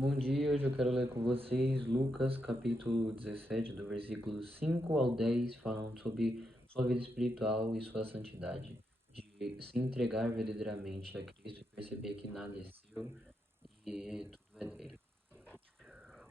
Bom dia, hoje eu quero ler com vocês Lucas capítulo 17, do versículo 5 ao 10, falando sobre sua vida espiritual e sua santidade, de se entregar verdadeiramente a Cristo e perceber que nada é seu e tudo é dele.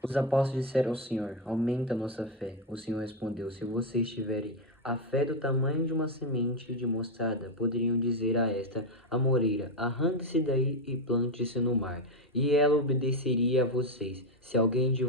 Os apóstolos disseram ao Senhor: aumenta a nossa fé. O Senhor respondeu: se vocês tiverem a fé do tamanho de uma semente de mostarda, poderiam dizer a esta amoreira: arranque-se daí e plante-se no mar, e ela obedeceria a vocês. Se algum de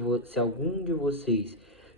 vocês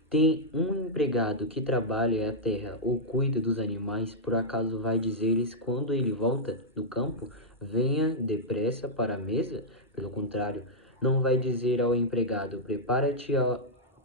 tem um empregado que trabalha a terra ou cuida dos animais, por acaso vai dizer-lhes quando ele volta do campo: venha depressa para a mesa? Pelo contrário, não vai dizer ao empregado: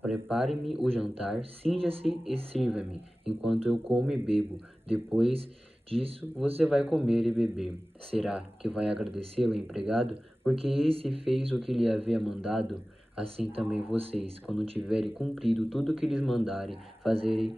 prepare-me o jantar, cinja-se e sirva-me, enquanto eu como e bebo. Depois disso, você vai comer e beber. Será que vai agradecer ao empregado, porque esse fez o que lhe havia mandado? Assim também vocês, quando tiverem cumprido tudo o que lhes mandarem fazer,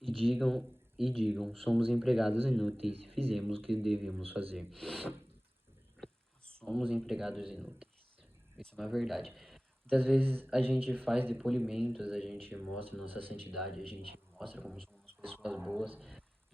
e digam, somos empregados inúteis, fizemos o que devíamos fazer. Somos empregados inúteis. Isso é uma verdade. Muitas vezes a gente faz depoimentos, a gente mostra nossa santidade, a gente mostra como somos pessoas boas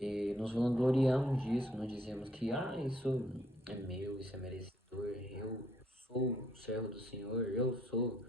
e nos vangloriamos disso, nós dizemos que isso é meu, isso é merecedor, eu sou servo do Senhor, eu sou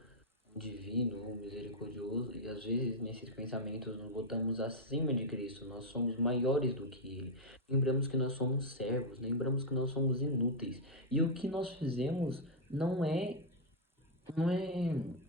um divino, um misericordioso, e às vezes nesses pensamentos nos botamos acima de Cristo, nós somos maiores do que Ele. Lembramos que nós somos servos, lembramos que nós somos inúteis, e o que nós fizemos não é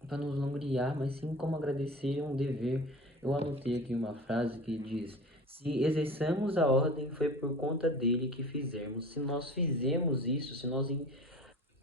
para nos vangloriar, mas sim como agradecer é um dever. Eu anotei aqui uma frase que diz: se exerçamos a ordem, foi por conta dele que fizemos. Se nós fizemos isso, se nós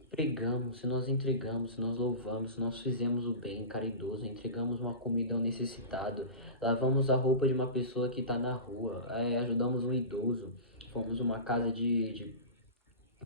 pregamos, se nós entregamos, se nós louvamos, se nós fizemos o bem caridoso, entregamos uma comida ao necessitado, lavamos a roupa de uma pessoa que está na rua, ajudamos um idoso, fomos numa casa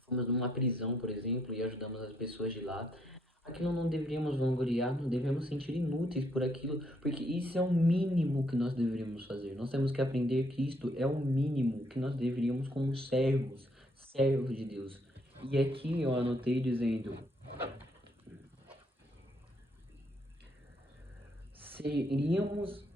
fomos numa prisão, por exemplo, e ajudamos as pessoas de lá. Aquilo não deveríamos vangloriar, não devemos sentir inúteis por aquilo, porque isso é o mínimo que nós deveríamos fazer. Nós temos que aprender que isto é o mínimo que nós deveríamos como servos de Deus. E aqui eu anotei dizendo: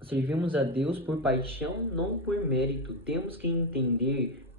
servimos a Deus por paixão, não por mérito. Temos que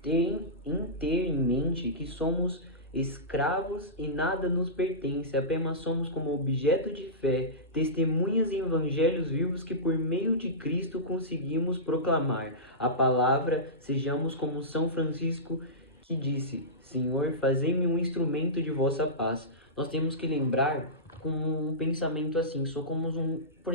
ter em mente que somos escravos e nada nos pertence, apenas somos como objeto de fé, testemunhas e evangelhos vivos que por meio de Cristo conseguimos proclamar a palavra. Sejamos como São Francisco, que disse: Senhor, fazei-me um instrumento de vossa paz. Nós temos que lembrar com um pensamento assim: sou como por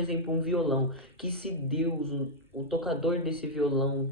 exemplo, um violão, que se Deus, o tocador desse violão,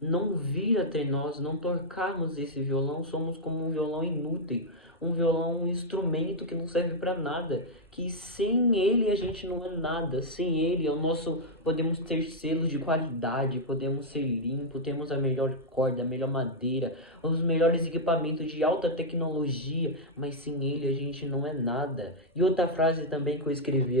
não vir até nós, não tocarmos esse violão, somos como um violão inútil, um violão, um instrumento que não serve para nada, que sem ele a gente não é nada, sem ele é o nosso, podemos ter selos de qualidade, podemos ser limpos, temos a melhor corda, a melhor madeira, os melhores equipamentos de alta tecnologia, mas sem ele a gente não é nada. E outra frase também que eu escrevi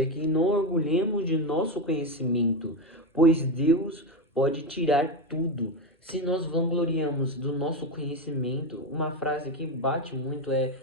aqui: não orgulhemos de nosso conhecimento, pois Deus pode tirar tudo. Se nós vangloriamos do nosso conhecimento, uma frase que bate muito é: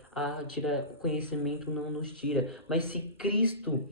tira, o conhecimento não nos tira. Mas se Cristo,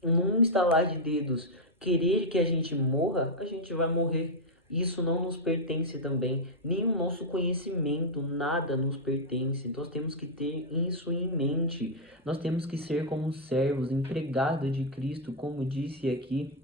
num estalar de dedos, querer que a gente morra, a gente vai morrer. Isso não nos pertence também, nem o nosso conhecimento, nada nos pertence. Nós temos que ter isso em mente. Nós temos que ser como servos, empregados de Cristo, como disse aqui.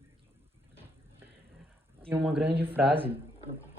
Tem uma grande frase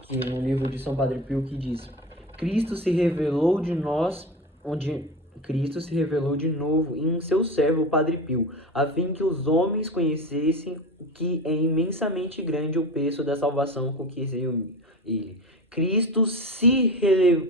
que no livro de São Padre Pio que diz: Cristo se revelou de nós, onde Cristo se revelou de novo em seu servo o Padre Pio, a fim que os homens conhecessem que é imensamente grande o preço da salvação com que veio ele. Cristo se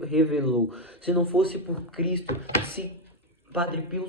revelou. Se não fosse por Cristo, se Padre Pio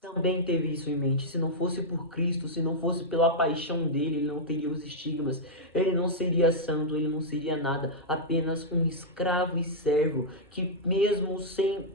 também teve isso em mente. Se não fosse por Cristo, se não fosse pela paixão dele, ele não teria os estigmas, ele não seria santo, ele não seria nada, apenas um escravo e servo que mesmo sem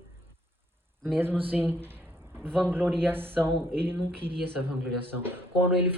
vangloriação, ele não queria essa vangloriação. Quando ele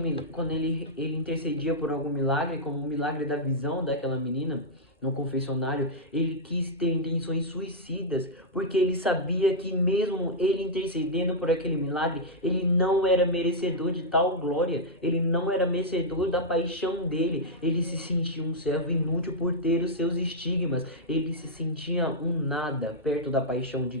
quando ele intercedia por algum milagre, como o milagre da visão daquela menina, no confessionário, ele quis ter intenções suicidas, porque ele sabia que mesmo ele intercedendo por aquele milagre, ele não era merecedor de tal glória, ele não era merecedor da paixão dele, ele se sentia um servo inútil por ter os seus estigmas, ele se sentia um nada perto da paixão de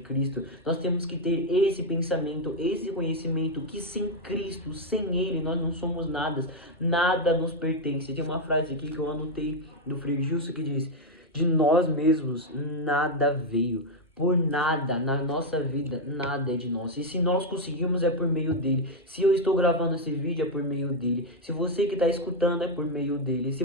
Cristo. Nós temos que ter esse pensamento, esse conhecimento, que sem Cristo, sem ele, nós não somos nada, nada nos pertence. Tem uma frase aqui que eu anotei do Frei Gilson que diz: de nós mesmos nada veio, por nada na nossa vida, nada é de nós. E se nós conseguimos é por meio dele. Se eu estou gravando esse vídeo é por meio dele. Se você que está escutando é por meio dele. Se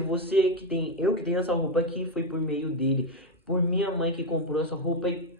você que tem, eu que tenho essa roupa aqui, foi por meio dele. Por minha mãe que comprou essa roupa e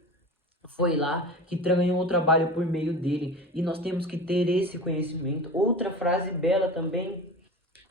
foi lá que ganhou o trabalho por meio dele. E nós temos que ter esse conhecimento. Outra frase bela também,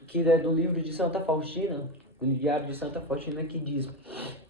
que é do livro de Santa Faustina, do Diário de Santa Faustina, que diz,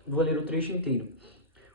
vou ler o trecho inteiro: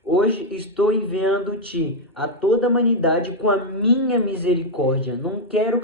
hoje estou enviando-te a toda a humanidade com a minha misericórdia. Não quero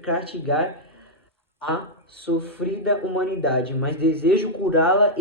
castigar a sofrida humanidade, mas desejo curá-la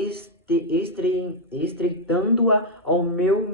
estreitando-a ao meu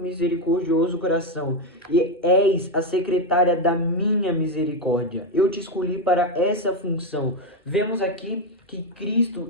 misericordioso coração. E és a secretária da minha misericórdia. Eu te escolhi para essa função. Vemos aqui que Cristo,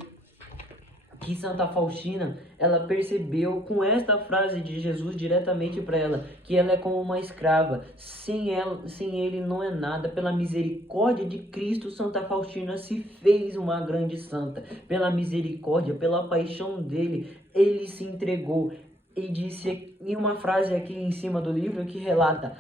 que Santa Faustina, ela percebeu com esta frase de Jesus diretamente para ela, que ela é como uma escrava, sem ela, sem ele não é nada. Pela misericórdia de Cristo, Santa Faustina se fez uma grande santa. Pela misericórdia, pela paixão dele, ele se entregou. E disse, em uma frase aqui em cima do livro que relata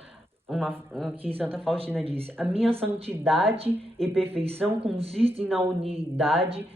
que Santa Faustina disse: a minha santidade e perfeição consistem na unidade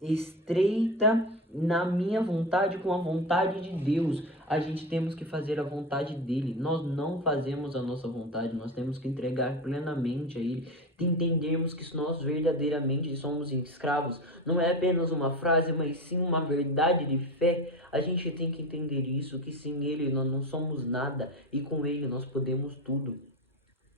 estreita na minha vontade com a vontade de Deus. A gente temos que fazer a vontade dele. Nós não fazemos a nossa vontade, nós temos que entregar plenamente a ele. Entendermos que nós verdadeiramente somos escravos não é apenas uma frase, mas sim uma verdade de fé. A gente tem que entender isso, que sem ele nós não somos nada e com ele nós podemos tudo.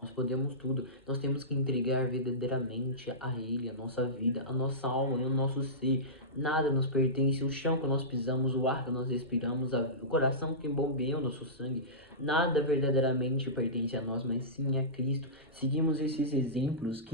Nós podemos tudo. Nós temos que entregar verdadeiramente a ele, a nossa vida, a nossa alma e o nosso ser. Nada nos pertence. O chão que nós pisamos, o ar que nós respiramos, o coração que bombeia o nosso sangue. Nada verdadeiramente pertence a nós, mas sim a Cristo. Seguimos esses exemplos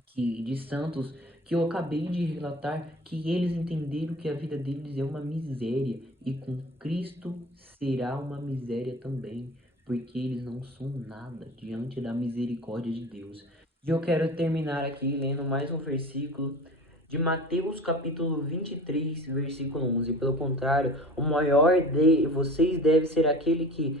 de santos que eu acabei de relatar, que eles entenderam que a vida deles é uma miséria e com Cristo será uma miséria também, porque eles não são nada diante da misericórdia de Deus. E eu quero terminar aqui lendo mais um versículo de Mateus capítulo 23, versículo 11. Pelo contrário, o maior de vocês deve ser aquele que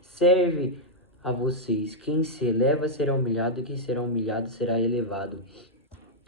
serve a vocês. Quem se eleva será humilhado, e quem será humilhado será elevado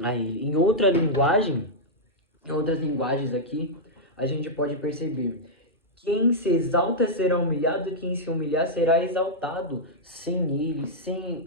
a ele. Em outras linguagens aqui, a gente pode perceber: quem se exalta será humilhado, e quem se humilhar será exaltado. Sem ele,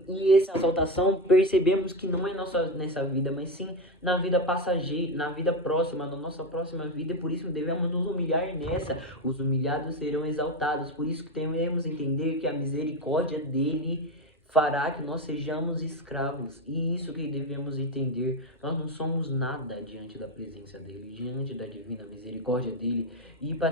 e essa exaltação percebemos que não é nessa vida, mas sim na vida passageira, na vida próxima, na nossa próxima vida, e por isso devemos nos humilhar nessa. Os humilhados serão exaltados, por isso que devemos entender que a misericórdia dele fará que nós sejamos escravos. E isso que devemos entender. Nós não somos nada diante da presença dele, diante da divina misericórdia dele. E para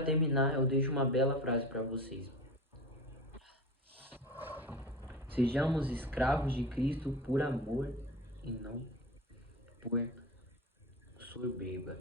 terminar, eu deixo uma bela frase para vocês: sejamos escravos de Cristo por amor e não por soberba.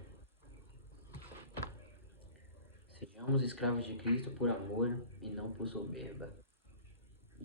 Sejamos escravos de Cristo por amor e não por soberba.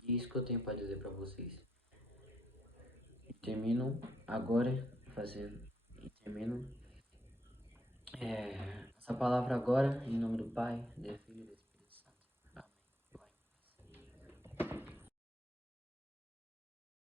E é isso que eu tenho para dizer para vocês. Termino agora fazendo. Termino essa palavra agora, em nome do Pai, do Filho e do